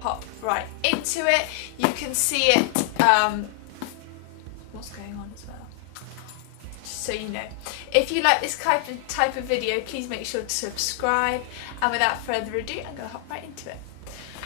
hop right into it. You can see it, what's going on as well, just so you know. If you like this type of video, please make sure to subscribe, and without further ado, I'm going to hop right into it.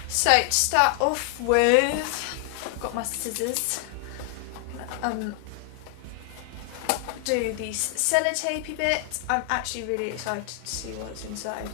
So to start off with, I've got my scissors. Do these sellotapey bits. I'm actually really excited to see what's inside.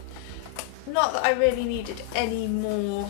Not that I really needed any more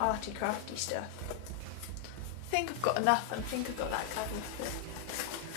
arty crafty stuff. I think I've got enough, and I think I've got that covered, but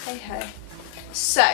hey ho. So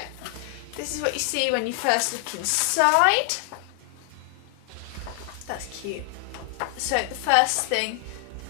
this is what you see when you first look inside. That's cute. So the first thing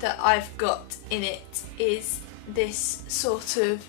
that I've got in it is this sort of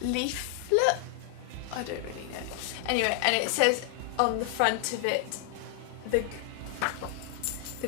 leaflet. I don't really know. Anyway, and it says on the front of it, the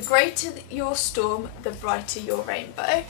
greater your storm, the brighter your rainbow,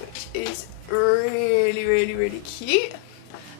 which is really cute.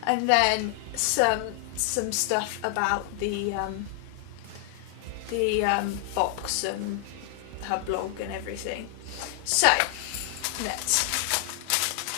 And then some stuff about the box and her blog and everything. So let's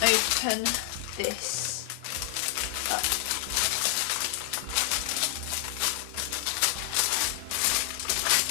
open this up.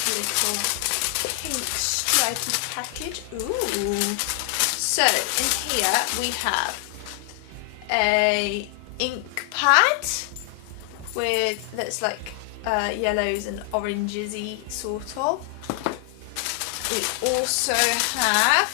Little pink stripy package. Ooh. So in here we have a ink pad that's like yellows and orangey sort of. We also have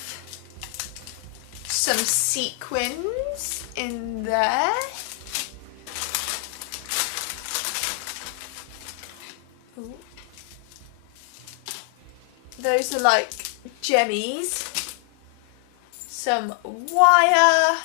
some sequins in there. Ooh. Those are like gemmies. Some wire.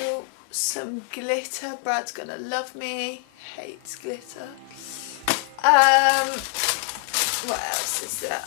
Oh, some glitter. Brad's gonna love me. Hates glitter. What else is there?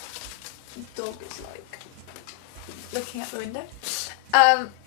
The dog is like looking out the window.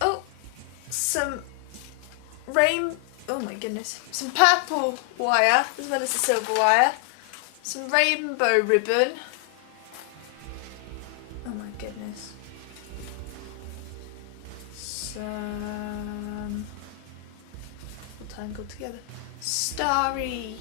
Oh, some oh my goodness, some purple wire as well as the silver wire. Some rainbow ribbon. Oh my goodness. Some all tangled together. Starry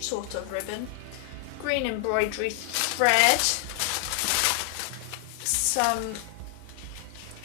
sort of ribbon. Green embroidery thread. Some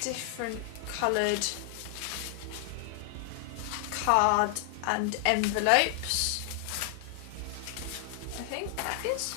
different coloured card and envelopes. I think that is.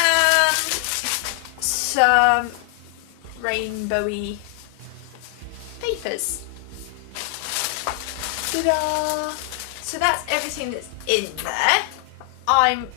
And some rainbowy papers. Ta-da! So that's everything that's in there. I'm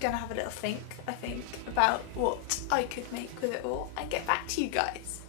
gonna have a little think, I think, about what I could make with it all and get back to you guys.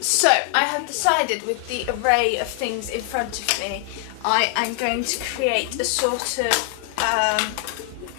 So I have decided, with the array of things in front of me, I am going to create a sort of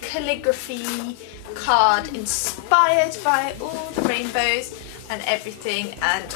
calligraphy card inspired by all the rainbows and everything, and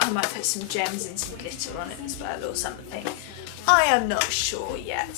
I might put some gems and some glitter on it as well or something. I am not sure yet.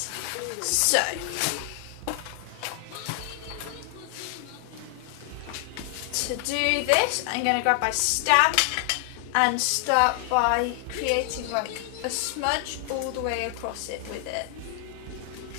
So to do this, I'm going to grab my stamp and start by creating like a smudge all the way across it with it.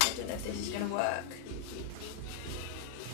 I don't know if this is going to work.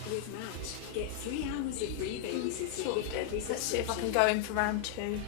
With Match, get 3 hours of free babysitting. Sort of did. Let's see if I can go in for round 2. There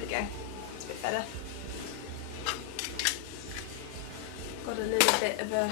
we go. It's a bit better. Got a little bit of a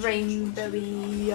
rainbowy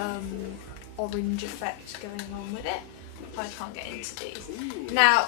orange effect going on with it. I can't get into these. Now,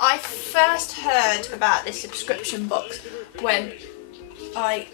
I first heard about this subscription box when I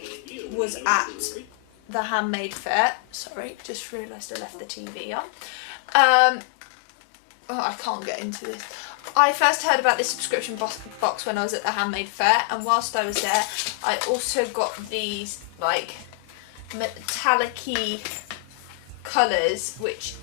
was at the handmade fair. Sorry, just realised I left the TV on. Oh, I can't get into this. I first heard about this subscription box when I was at the handmade fair, and whilst I was there, I also got these like metallic-y colours which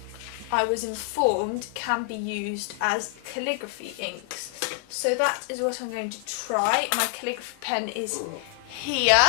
I was informed can be used as calligraphy inks. So that is what I'm going to try. My calligraphy pen is here.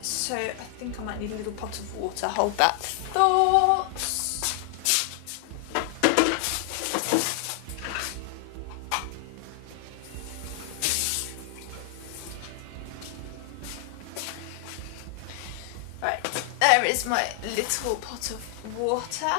So I think I might need a little pot of water. Hold that thought. Right, there is my little pot of water.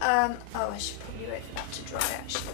Oh, I should probably wait for that to dry actually.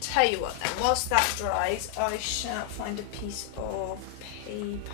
Tell you what then, whilst that dries, I shall find a piece of paper.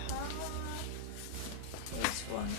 Here's one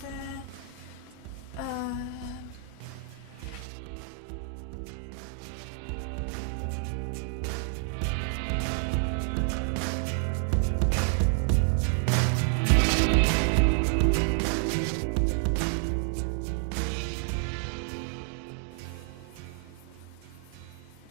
there.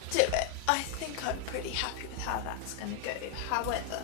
Do it. I think I'm pretty happy with how that's going to go. However,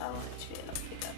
I want it to be a lot bigger.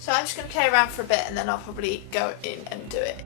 So I'm just going to play around for a bit and then I'll probably go in and do it.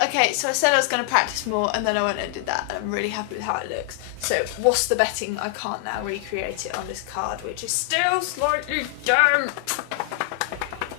Okay, so I said I was going to practice more and then I went and did that and I'm really happy with how it looks. So what's the betting I can't now recreate it on this card, which is still slightly damp.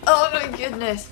Oh my goodness.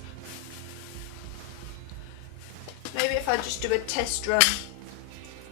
Maybe if I just do a test run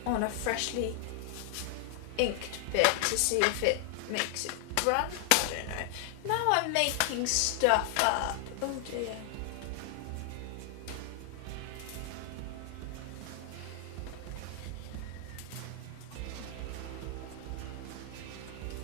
on a freshly inked bit to see if it makes it run. I don't know. Now I'm making stuff up. Oh dear.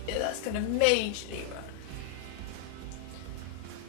Yeah, that's going to majorly run.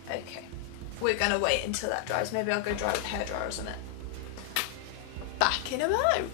Okay. We're going to wait until that dries. Maybe I'll go dry with a hairdryer or something. Back in a mo.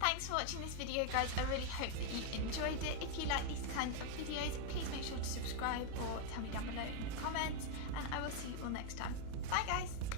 Thanks for watching this video, guys. I really hope that you enjoyed it. If you like these kinds of videos, please make sure to subscribe or tell me down below in the comments, and I will see you all next time. Bye guys!